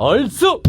얼쑤!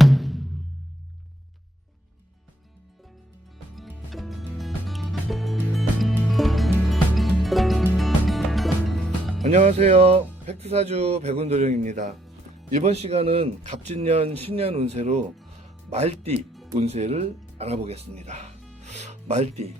안녕하세요. 팩트사주 백운도령입니다. 이번 시간은 갑진년 신년 운세로 말띠 운세를 알아보겠습니다. 말띠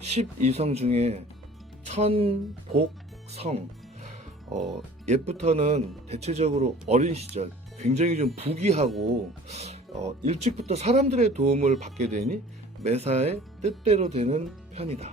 12성 중에 천복성. 옛부터는 대체적으로 어린 시절 굉장히 좀 부귀하고 일찍부터 사람들의 도움을 받게 되니 매사에 뜻대로 되는 편이다.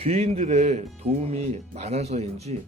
귀인들의 도움이 많아서인지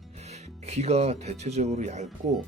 귀가 대체적으로 얇고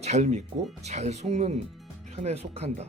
잘 믿고 잘 속는 편에 속한다.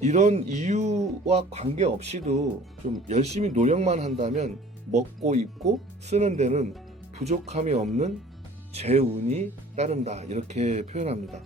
이런 이유와 관계없이도 좀 열심히 노력만 한다면 먹고 입고 쓰는 데는 부족함이 없는 재운이 따른다, 이렇게 표현합니다.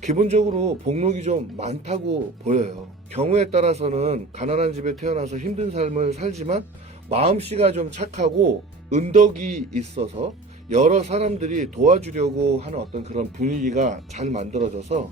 기본적으로 복록이 좀 많다고 보여요. 경우에 따라서는 가난한 집에 태어나서 힘든 삶을 살지만 마음씨가 좀 착하고 은덕이 있어서 여러 사람들이 도와주려고 하는 어떤 그런 분위기가 잘 만들어져서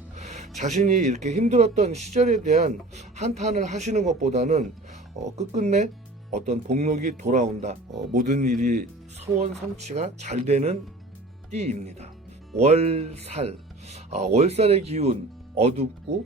자신이 이렇게 힘들었던 시절에 대한 한탄을 하시는 것보다는 끝끝내 어떤 복록이 돌아온다, 모든 일이 소원 성취가 잘 되는 띠입니다. 월살, 월살의 기운, 어둡고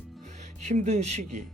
힘든 시기,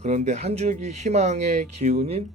그런데 한 줄기 희망의 기운인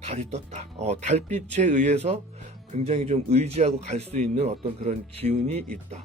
달이 떴다. 달빛에 의해서 굉장히 좀 의지하고 갈 수 있는 어떤 그런 기운이 있다.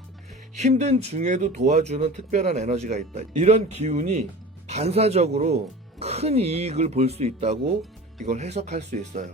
힘든 중에도 도와주는 특별한 에너지가 있다. 이런 기운이 반사적으로 큰 이익을 볼 수 있다고 이걸 해석할 수 있어요.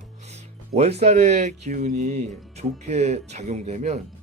월살의 기운이 좋게 작용되면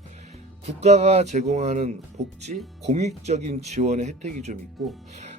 국가가 제공하는 복지, 공익적인 지원의 혜택이 좀 있고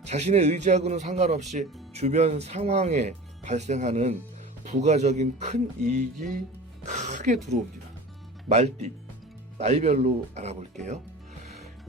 자신의 의지하고는 상관없이 주변 상황에 발생하는 부가적인 큰 이익이 크게 들어옵니다. 말띠, 나이별로 알아볼게요.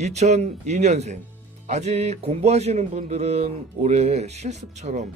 2002년생, 아직 공부하시는 분들은 올해 실습처럼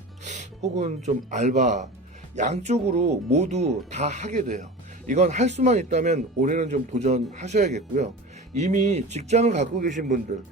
혹은 좀 알바 양쪽으로 모두 다 하게 돼요. 이건 할 수만 있다면 올해는 좀 도전하셔야겠고요. 이미 직장을 갖고 계신 분들,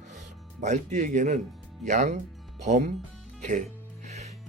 말띠에게는 양, 범, 개,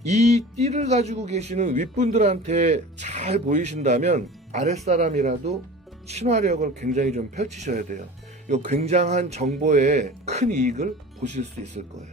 이 띠를 가지고 계시는 윗분들한테 잘 보이신다면 아랫사람이라도 친화력을 굉장히 좀 펼치셔야 돼요. 이거 굉장한 정보에 큰 이익을 보실 수 있을 거예요.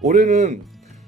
올해는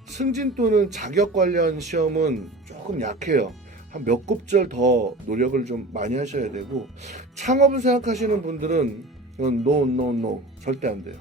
승진 또는 자격 관련 시험은 조금 약해요. 한 몇 급절 더 노력을 좀 많이 하셔야 되고, 창업을 생각하시는 분들은 이건 노 절대 안 돼요.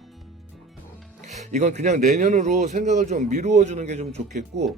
이건 그냥 내년으로 생각을 좀 미루어 주는 게 좀 좋겠고,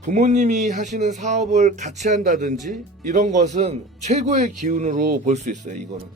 부모님이 하시는 사업을 같이 한다든지 이런 것은 최고의 기운으로 볼 수 있어요. 이거는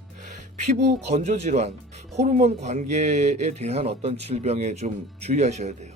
피부 건조 질환, 호르몬 관계에 대한 어떤 질병에 좀 주의하셔야 돼요.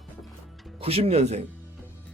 90년생,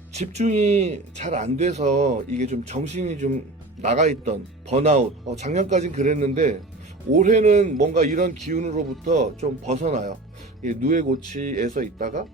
집중이 잘 안 돼서 이게 좀 정신이 좀 나가 있던 번아웃, 작년까진 그랬는데 올해는 뭔가 이런 기운으로부터 좀 벗어나요. 누에고치에서 있다가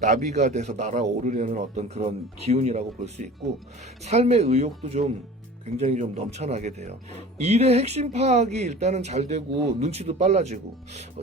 나비가 돼서 날아오르려는 어떤 그런 기운이라고 볼 수 있고, 삶의 의욕도 좀 굉장히 좀 넘쳐나게 돼요. 일의 핵심 파악이 일단은 잘 되고 눈치도 빨라지고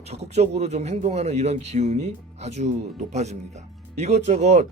적극적으로 좀 행동하는 이런 기운이 아주 높아집니다. 이것저것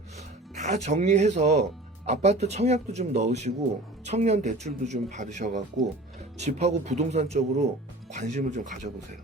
다 정리해서 아파트 청약도 좀 넣으시고 청년 대출도 좀 받으셔갖고 집하고 부동산 쪽으로 관심을 좀 가져보세요.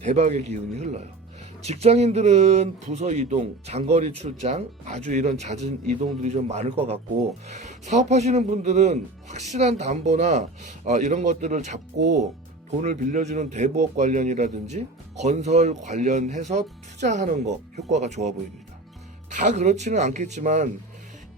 대박의 기운이 흘러요. 직장인들은 부서 이동, 장거리 출장, 아주 이런 잦은 이동들이 좀 많을 것 같고, 사업하시는 분들은 확실한 담보나 이런 것들을 잡고 돈을 빌려주는 대부업 관련이라든지 건설 관련해서 투자하는 거 효과가 좋아 보입니다. 다 그렇지는 않겠지만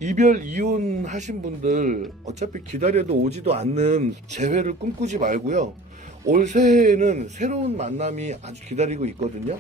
이별 이혼 하신 분들 어차피 기다려도 오지도 않는 재회를 꿈꾸지 말고요. 올 새해에는 새로운 만남이 아주 기다리고 있거든요.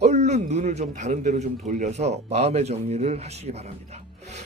얼른 눈을 좀 다른 데로 좀 돌려서 마음의 정리를 하시기 바랍니다.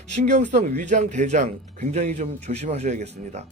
신경성 위장, 대장 굉장히 좀 조심하셔야겠습니다.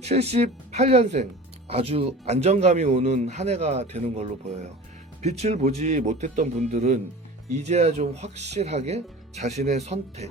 78년생, 아주 안정감이 오는 한 해가 되는 걸로 보여요. 빛을 보지 못했던 분들은 이제야 좀 확실하게 자신의 선택,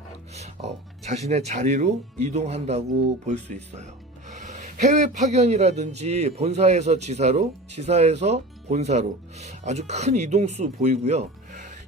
자신의 자리로 이동한다고 볼 수 있어요. 해외 파견이라든지 본사에서 지사로, 지사에서 본사로 아주 큰 이동수 보이고요.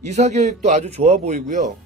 이사 계획도 아주 좋아 보이고요.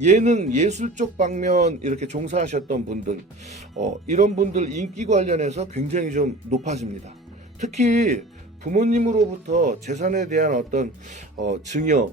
예능 예술 쪽 방면 이렇게 종사하셨던 분들, 이런 분들 인기 관련해서 굉장히 좀 높아집니다. 특히 부모님으로부터 재산에 대한 어떤 증여,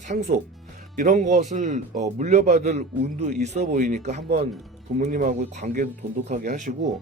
상속 이런 것을 물려받을 운도 있어 보이니까 한번 부모님하고 관계도 돈독하게 하시고,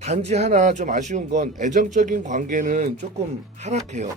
단지 하나 좀 아쉬운 건 애정적인 관계는 조금 하락해요.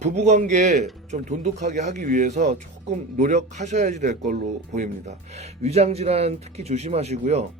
부부관계 좀 돈독하게 하기 위해서 조금 노력하셔야지 될 걸로 보입니다. 위장질환 특히 조심하시고요.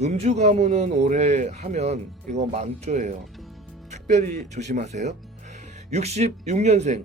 음주 가무는 올해 하면 이거 망조예요. 특별히 조심하세요. 66년생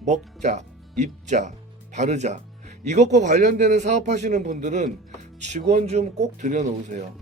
먹자, 입자, 바르자 이것과 관련되는 사업하시는 분들은 직원 좀 꼭 들여놓으세요.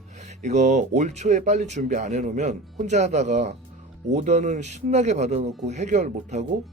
이거 올 초에 빨리 준비 안 해놓으면 혼자 하다가 오더는 신나게 받아놓고 해결 못하고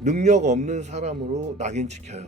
능력 없는 사람으로 낙인 찍혀요.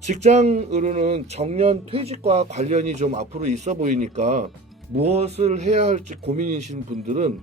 직장으로는 정년 퇴직과 관련이 좀 앞으로 있어 보이니까 무엇을 해야 할지 고민이신 분들은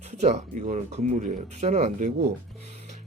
투자, 이거는 금물이에요. 투자는 안 되고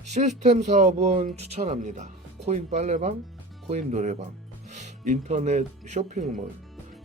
시스템 사업은 추천합니다. 코인 빨래방, 코인 노래방, 인터넷 쇼핑몰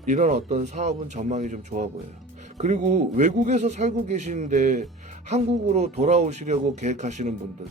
이런 어떤 사업은 전망이 좀 좋아 보여요. 그리고 외국에서 살고 계시는데 한국으로 돌아오시려고 계획하시는 분들,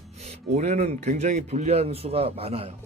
올해는 굉장히 불리한 수가 많아요.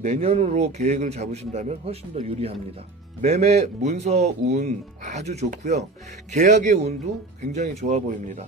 내년으로 계획을 잡으신다면 훨씬 더 유리합니다. 매매 문서 운 아주 좋고요. 계약의 운도 굉장히 좋아 보입니다.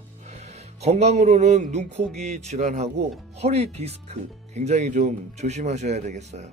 건강으로는 눈, 코, 귀 질환하고 허리 디스크 굉장히 좀 조심하셔야 되겠어요.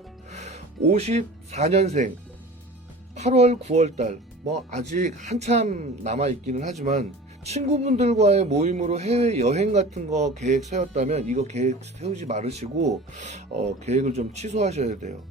54년생 8월 9월달 아직 한참 남아있기는 하지만 친구분들과의 모임으로 해외여행 같은 거 계획 세웠다면 이거 계획 세우지 말으시고 계획을 좀 취소하셔야 돼요.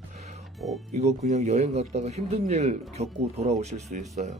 이거 그냥 여행 갔다가 힘든 일 겪고 돌아오실 수 있어요.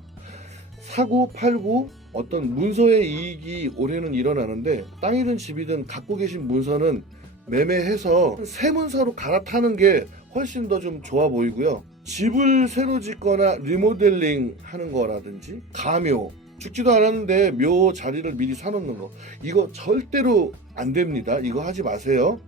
사고 팔고 어떤 문서의 이익이 올해는 일어나는데, 땅이든 집이든 갖고 계신 문서는 매매해서 새 문서로 갈아타는 게 훨씬 더 좀 좋아 보이고요. 집을 새로 짓거나 리모델링 하는 거라든지 가묘, 죽지도 않았는데 묘 자리를 미리 사놓는 거, 이거 절대로 안 됩니다. 이거 하지 마세요.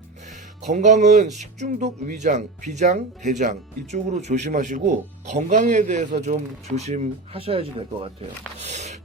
건강은 식중독, 위장, 비장, 대장 이쪽으로 조심하시고 건강에 대해서 좀 조심하셔야지 될 것 같아요.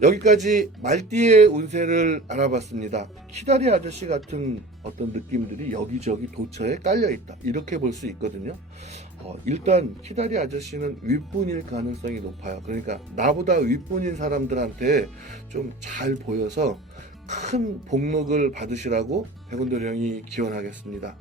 여기까지 말띠의 운세를 알아봤습니다. 키다리 아저씨 같은 어떤 느낌들이 여기저기 도처에 깔려있다, 이렇게 볼 수 있거든요. 일단 키다리 아저씨는 윗분일 가능성이 높아요. 그러니까 나보다 윗분인 사람들한테 좀 잘 보여서 큰 복목을 받으시라고 백운도령이 기원하겠습니다.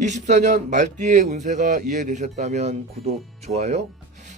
24년 말띠의 운세가 이해되셨다면 구독, 좋아요.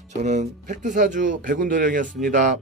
저는 팩트사주 백운도령이었습니다.